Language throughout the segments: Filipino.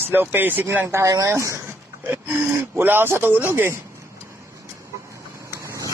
Slow pacing lang tayo ngayon. Wala ako sa tulog eh.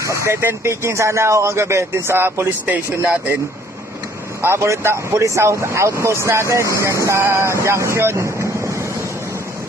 Mag-10 picking sana ako kagabi din sa police station natin. Police outpost natin yan sa junction.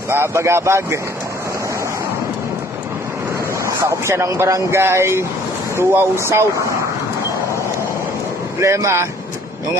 Babagabag. Sakop siya ng barangay Tuaw South. Problema, yung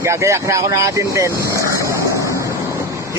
gagayak na ako ng atin din.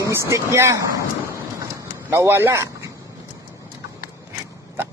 Yung stick niya nawala.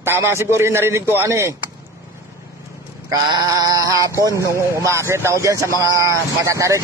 Tama siguro yung narinig ko kahapon nung umakit ako dyan sa mga matatarik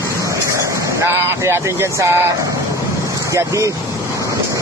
na akyatin dyan sa Gadi.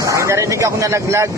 May narinig ako nalaglag.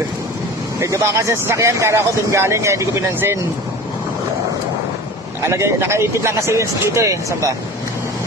Medyo baka sa sasakyan, kala ko dun galing hindi ko pinansin. Nakaipit lang kasi yun dito eh. Saan ba?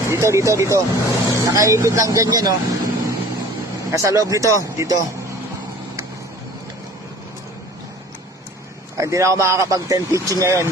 Dito. Nakaipit lang dyan yun oh. Nasa loob nito, dito. Hindi na ako makakapag 10 pitching ngayon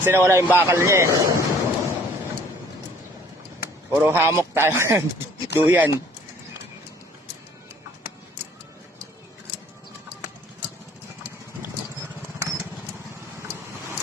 kasi nawala yung bakal niya eh. Puro hamok tayo. Duyan.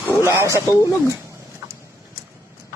Wala ako sa tulog.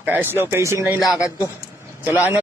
Kaya slow pacing na yung lakad ko. So,